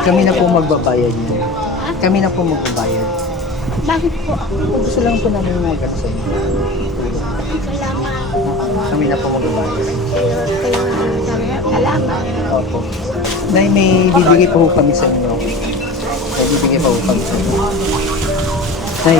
Kami na po magbabayad niyo. Kami na po magbabayad. Bakit po? Gusto lang po namin mag-at sa inyo. Salamat. Kami na po magbabayad. Salamat. Opo. Nay, may bibigay po kami sa inyo. May bibigay po kami sa inyo. Nay,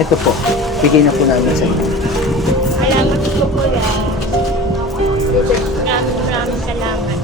ito po. Bigay na po namin sa inyo. Salamat po kuya. Maraming salamat.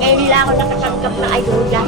Ngayon lang ako nakatanggap ng ayuda.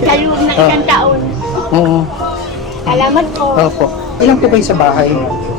Sa loob ng isang taon. Oo. Salamat po. Opo. Ilan po kayo sa bahay?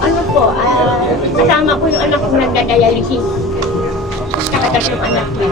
Ano po, kasama ko yung anak ko nagdadialysis. Nakatas yung anak niya.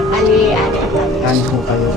Ano po kayo?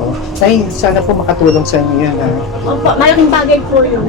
Opo. Nay, sana po makatulong sa inyo yan. Ha? Opo, malaking bagay po yun.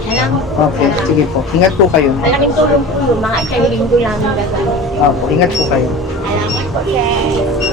Salamat po. Okay, sige po. Ingat po kayo. Malaking tulong po yun. Mga isang linggo lang. Opo, ingat po kayo. Salamat po, sir.